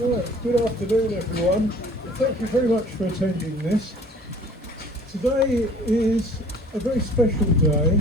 Right, good afternoon everyone. Thank you very much for attending this. Today is a very special day.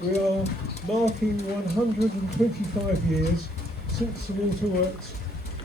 We are marking 125 years since the waterworks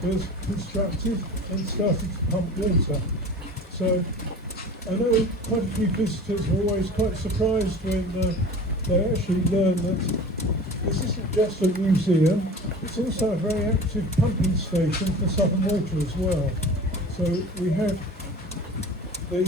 was constructed and started to pump water. So I know quite a few visitors are always quite surprised when they actually learn that this isn't just a museum, it's also a very active pumping station for Southern Water as well. So we have the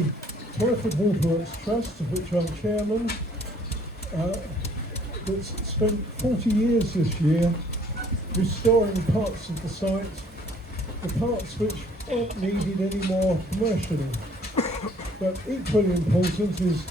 Twyford Waterworks Trust, of which I'm chairman, that's spent 40 years this year restoring parts of the site, the parts which aren't needed anymore commercially. But equally important is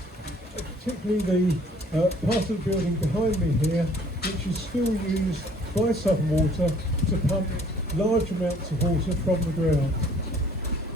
particularly the part of the building behind me here, which is still used by Southern Water to pump large amounts of water from the ground.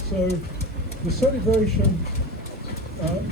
So the celebration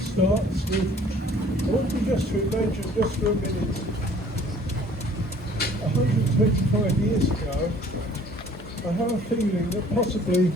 starts with, I want you just to imagine just for a minute, 125 years ago, I have a feeling that possibly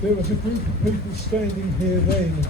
there was a group of people standing here then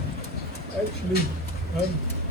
actually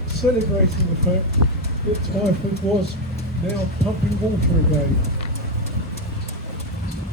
celebrating the fact that Twyford was now pumping water again.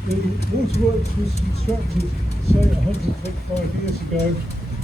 The waterworks was constructed, say, 125 years ago,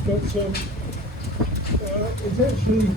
but it actually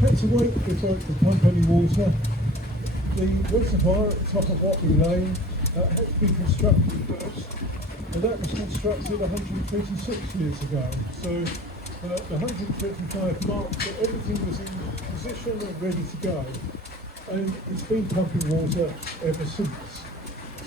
had to wait before it could pump any water. The reservoir at the top of Watley Lane had to be constructed first, and that was constructed 126 years ago. So the 125 marked that everything was in position and ready to go, and it's been pumping water ever since.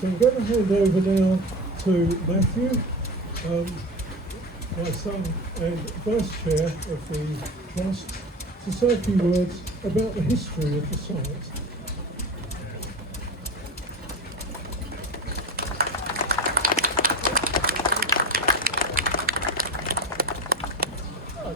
So I'm going to hand over now to Matthew, my son and vice chair of the trust, to say a few words about the history of the site.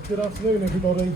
Good afternoon everybody,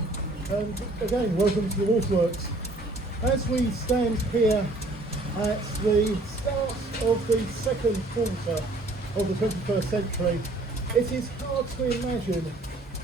and again welcome to the Waterworks. As we stand here at the start of the second quarter of the 21st century, it is hard to imagine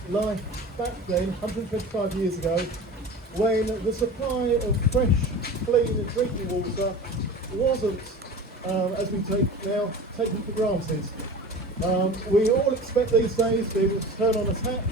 life back then, 125 years ago, when the supply of fresh, clean drinking water wasn't, as we take now, taken for granted. We all expect these days to be able to turn on a tap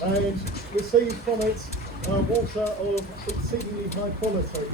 and receive from it water of exceedingly high quality.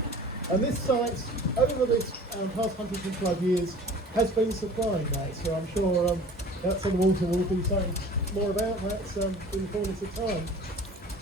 And this site, over this past 125 years, has been supplying that. So I'm sure that Southern Water will be saying more about that in the fullness of time.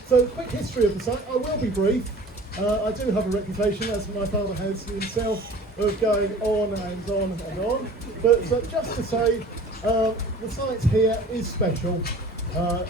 So, quick history of the site. I will be brief. I do have a reputation, as my father has himself, of going on and on and on. But just to say, the site here is special.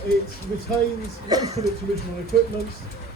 It retains most of its original equipment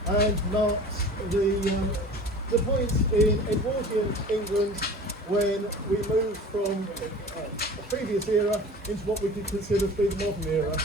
and marks the point in Edwardian England when we moved from a previous era into what we could consider to be the modern era.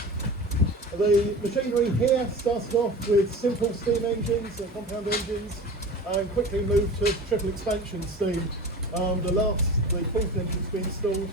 The machinery here started off with simple steam engines and compound engines and quickly moved to triple expansion steam. The fourth engine to be installed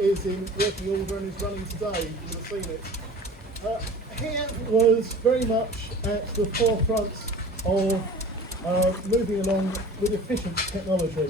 is in working order and is running today. You will have seen it. Here was very much at the forefront of moving along with efficient technology.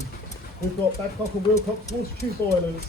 We've got Babcock and Wilcox water tube boilers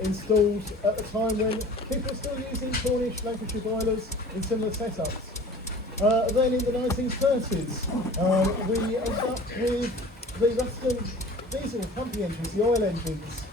installed at a time when people are still using Cornish, Lancashire boilers in similar setups. Then in the 1930s, we ended up with the Ruston diesel pumping engines, the oil engines,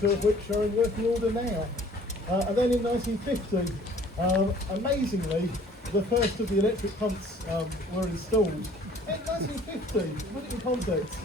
two of which are in working order now. And then in 1950, amazingly, the first of the electric pumps were installed. In 1950, to put it in context,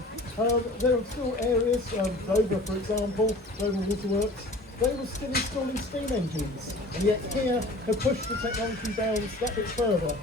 there are still areas, Dover for example, Dover Waterworks, they were still installing steam engines, and yet here have pushed the technology down that bit further.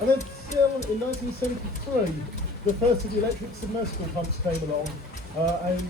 And then still in 1973, the first of the electric submersible pumps came along, and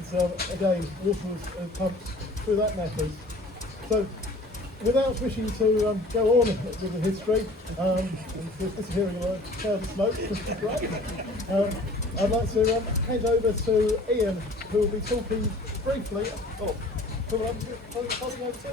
again, water was pumped through that method. So, without wishing to go on with the history, and disappearing a cloud of smoke, which is great, I'd like to hand over to Ian, who will be talking briefly. Come on, I'll be passing over to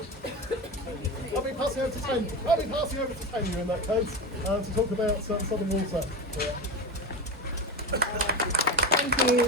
I'll be passing over to Tania. I'll be passing over to Tania in that case to talk about Southern Water. Yeah. Thank you.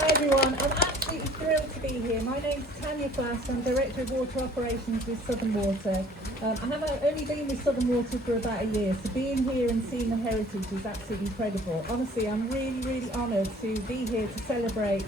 Hi everyone, I'm absolutely thrilled to be here. My name's Tania Flasck, I'm Director of Water Operations with Southern Water. I have only been with Southern Water for about a year, so being here and seeing the heritage is absolutely incredible. Honestly, I'm really honoured to be here to celebrate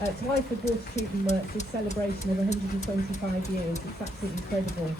Twyford Waterworks Trust, this celebration of 125 years. It's absolutely incredible.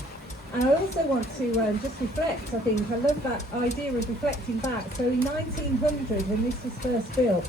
And I also want to just reflect, I think. I love that idea of reflecting back. So in 1900, when this was first built,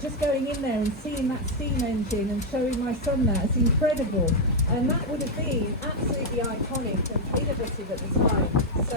just going in there and seeing that steam engine and showing my son that, it's incredible. And that would have been absolutely iconic and innovative at the time. So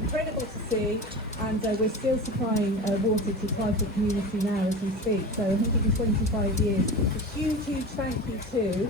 incredible to see, and we're still supplying water to Twyford community now as we speak. So 125 years. A huge thank you to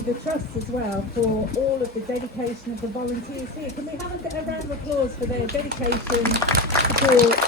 the Trust as well for all of the dedication of the volunteers here. Can we have a round of applause for their dedication, support?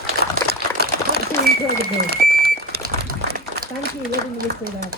Absolutely incredible. Thank you, loving the whistle there.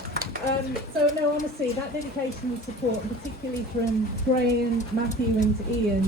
So no, honestly, that dedication and support, and particularly from Graham, Matthew and Ian,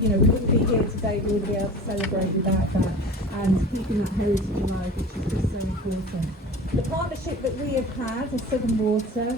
we wouldn't be here today, we wouldn't be able to celebrate without that, and keeping that heritage alive, which is just so important. The partnership that we have had as Southern Water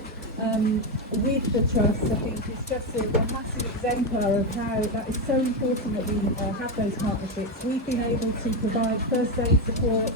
with the Trust, I think, is just a massive exemplar of how that is so important that we have those partnerships. We've been able to provide first aid support,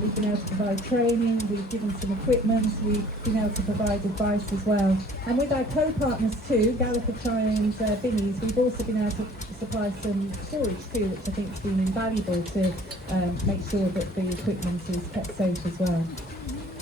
we've been able to provide training, we've given some equipment, we've been able to provide advice as well. And with our co-partners too, Galliford and Binnies, we've also been able to supply some storage too, which I think has been invaluable to make sure that the equipment is kept safe as well.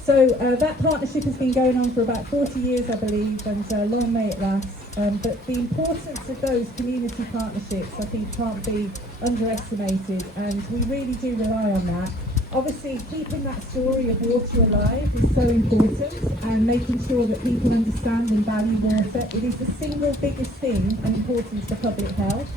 So that partnership has been going on for about 40 years, I believe, and long may it last. But the importance of those community partnerships, I think, can't be underestimated, and we really do rely on that. Obviously, keeping that story of water alive is so important, and making sure that people understand and value water. It is the single biggest thing and importance for public health.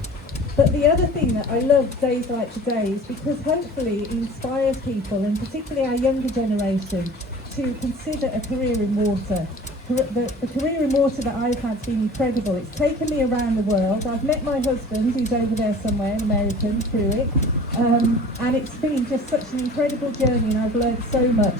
But the other thing that I love days like today is because hopefully it inspires people, and particularly our younger generation, to consider a career in water. The career in water that I've had has been incredible. It's taken me around the world. I've met my husband, who's over there somewhere, an American, through it. And it's been just such an incredible journey, and I've learned so much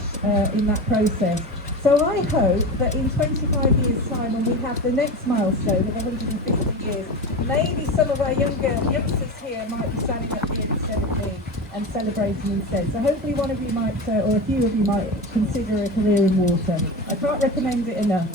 in that process. So I hope that in 25 years' time, when we have the next milestone of 150 years, maybe some of our youngsters here might be standing up here instead of me and celebrating instead. So hopefully one of you might, or a few of you might, consider a career in water. I can't recommend it enough.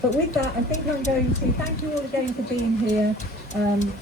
But with that, I think I'm going to thank you all again for being here.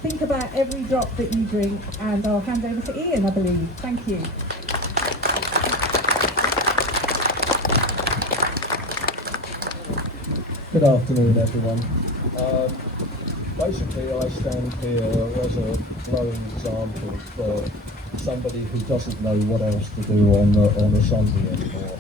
Think about every drop that you drink, and I'll hand over to Ian, I believe. Thank you. Good afternoon, everyone. Basically, I stand here as a glowing example for somebody who doesn't know what else to do on a Sunday anymore.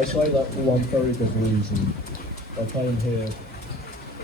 I say that for one very good reason. I came here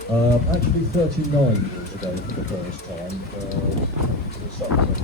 actually 39 years ago for the first time, the supplement to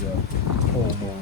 the formal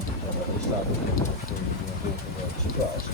establishment of the Waterworks Trust,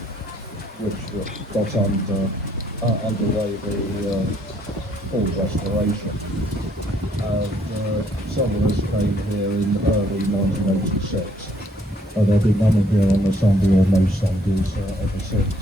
which got underway the full restoration. And some of us came here in early 1986. There have been none of here on a Sunday or most Sundays ever since.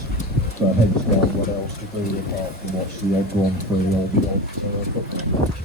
So hence why what else to do apart from watch the odd Grand Prix or the odd football match.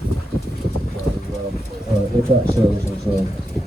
So if that serves as an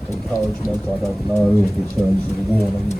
encouragement, I don't know. If it serves as a warning,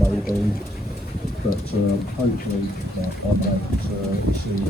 maybe. But hopefully I'm able to see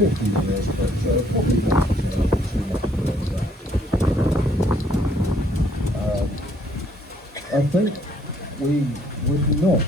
50 years, but probably not too much beyond that. I think we would not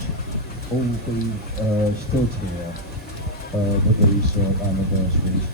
all be stood here with these anniversaries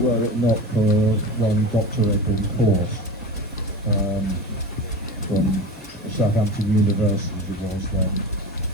were it not for one Dr. Edwin course from Southampton University, as it was then.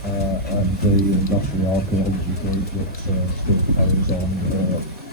And the industrial archaeology group that still carries on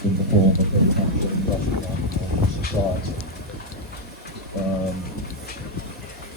in the form of the Hampshire Industrial Archaeological Society.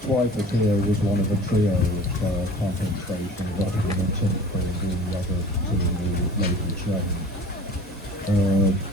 Twyford here was one of a trio of pumping stations, other than Twyford and the other two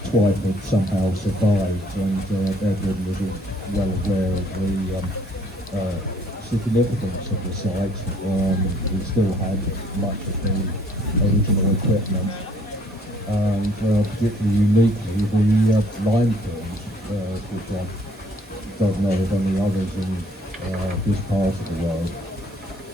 Twyford somehow survived, and Edwin was well aware of the significance of the site. We still had much of the original equipment, and particularly uniquely the lime kilns, which I don't know of any others in this part of the world.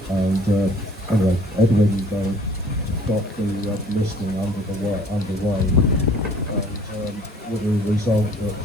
And anyway, Edwin got the listing underway, and with the result that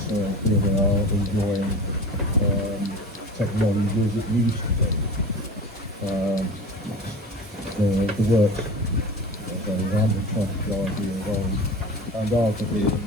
here we are enjoying technology as it used to be. The works are 125 years old and arguably in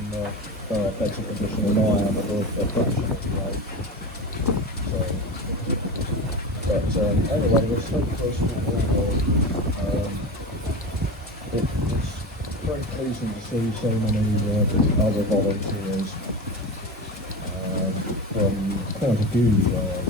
far better condition than I am at a fraction of the age. So, but anyway, let's hope for us all. It's very pleasing to see so many other volunteers from quite a few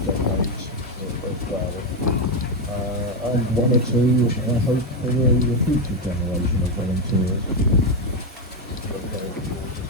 decades as well, and one or two, I hope, for the future generation of volunteers.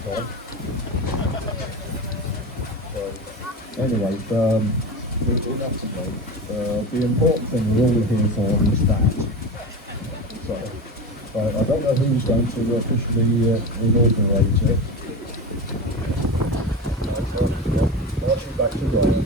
So, anyway, enough to know. The important thing we're all here for is that. So, I don't know who's going to officially inaugurate it. Pass you back to Brian.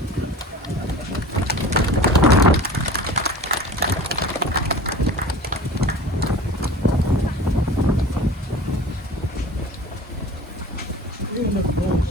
And of course,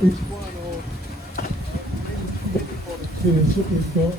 it's one of many volunteers that we've got.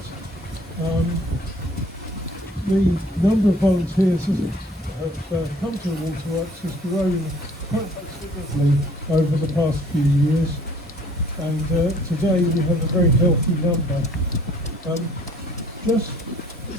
The number of volunteers that have come to the Waterworks has grown quite considerably over the past few years, and today we have a very healthy number. Just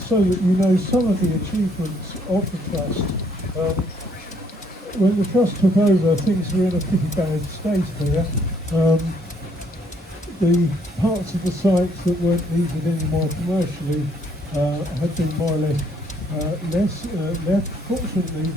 so that you know some of the achievements of the Trust, when the Trust took over, things were in a pretty bad state here. The parts of the site that weren't needed anymore commercially had been more or less left. Fortunately,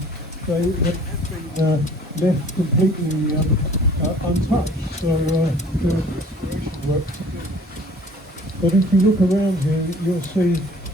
they had been left completely untouched, so there was restoration work to do. But if you look around here, you'll see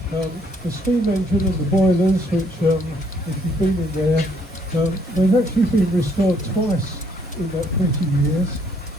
the steam engine and the boilers, which, if you've been in there, they've actually been restored twice in that 20 years,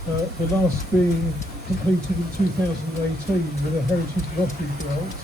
the last being completed in 2018 with a Heritage Lottery grant.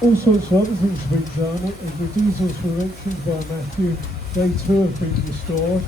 All sorts of other things have been done. The diesels were mentioned by Matthew. They too have been restored.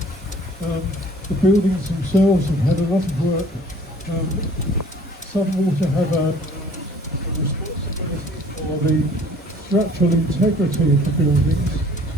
The buildings themselves have had a lot of work. Southern Water have a responsibility for the structural integrity of the buildings,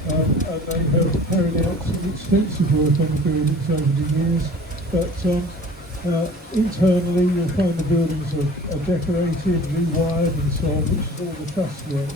and they have carried out some extensive work on the buildings over the years. But internally, you'll find the buildings are decorated, rewired, and so on, which is all the Trust work.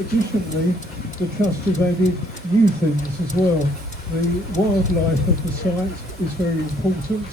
Additionally, the Trust have added new things as well. The wildlife of the site is very important.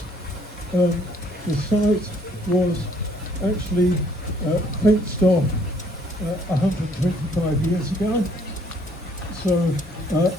The site was actually fenced off 125 years ago, so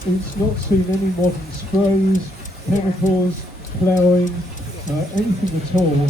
it's not seen any modern sprays, chemicals, ploughing, anything at all.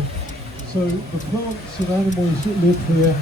So the plants and animals that live here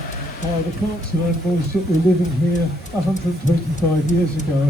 are the plants and animals that were living here 125 years ago,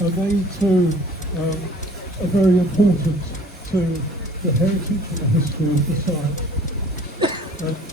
and they too are very important to the heritage and the history of the site.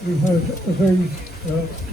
We have a very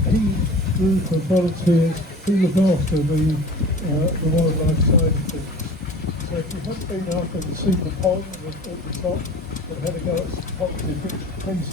key group of volunteers who look after the wildlife side of things. So if you haven't been up and seen the pond at the top and had a go at some positive pictures, please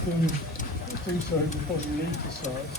do so before you leave the site.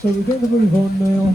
So we're going to move on now,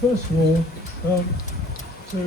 first of all, to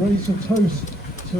raise a toast to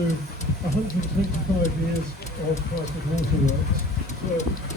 125 years of Twyford Waterworks. So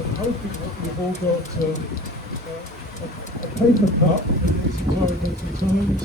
I'm hoping that we've all got a paper cup in these environmental times,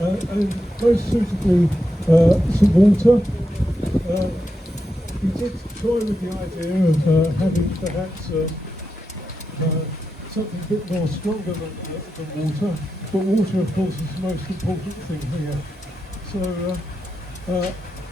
and most suitably some water. We did toy with the idea of having perhaps something a bit more stronger than water, but water of course is the most important thing here. So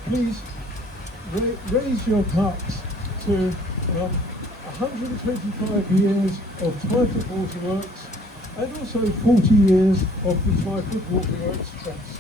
please raise your cups to 125 years of Twyford Waterworks and also 40 years of the Twyford Waterworks Trust.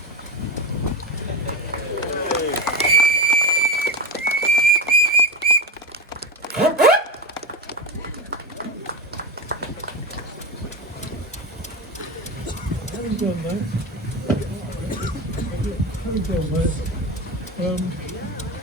Having done that,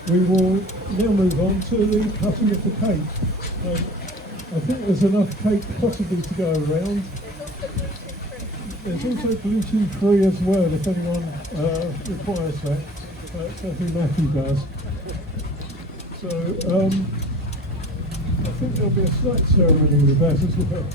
we will now move on to the cutting of the cake. I think there's enough cake possibly to go around. There's also gluten-free as well, if anyone requires that. Certainly Matthew does. So I think there'll be a slight ceremony with that as well.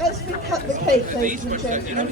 As we cut the cake, ladies and gentlemen,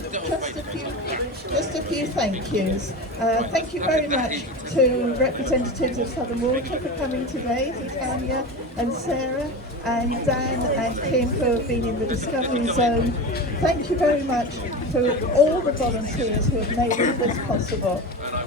just a few thank yous. Thank you very much to representatives of Southern Water for coming today, to Tania and Sarah and Dan and Kim who have been in the Discovery Zone. Thank you very much to all the volunteers who have made all this possible.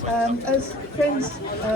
As Friends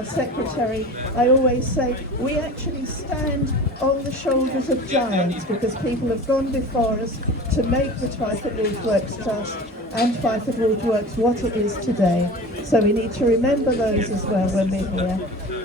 Secretary, I always say we actually stand on the shoulders of giants because people have gone before us to make the Twyford Waterworks Trust and Twyford Waterworks what it is today. So we need to remember those as well when we're here.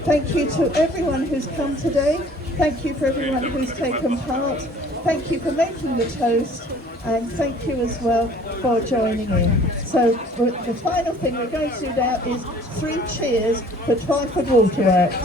Thank you to everyone who's come today. Thank you for everyone who's taken part. Thank you for making the toast. And thank you as well for joining in. So the final thing we're going to do now is 3 cheers for Twyford Waterworks.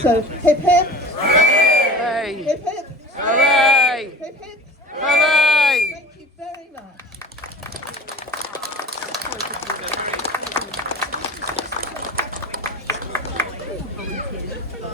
So hip hip, Hooray! hip hip, Hooray! hip hip, Hooray!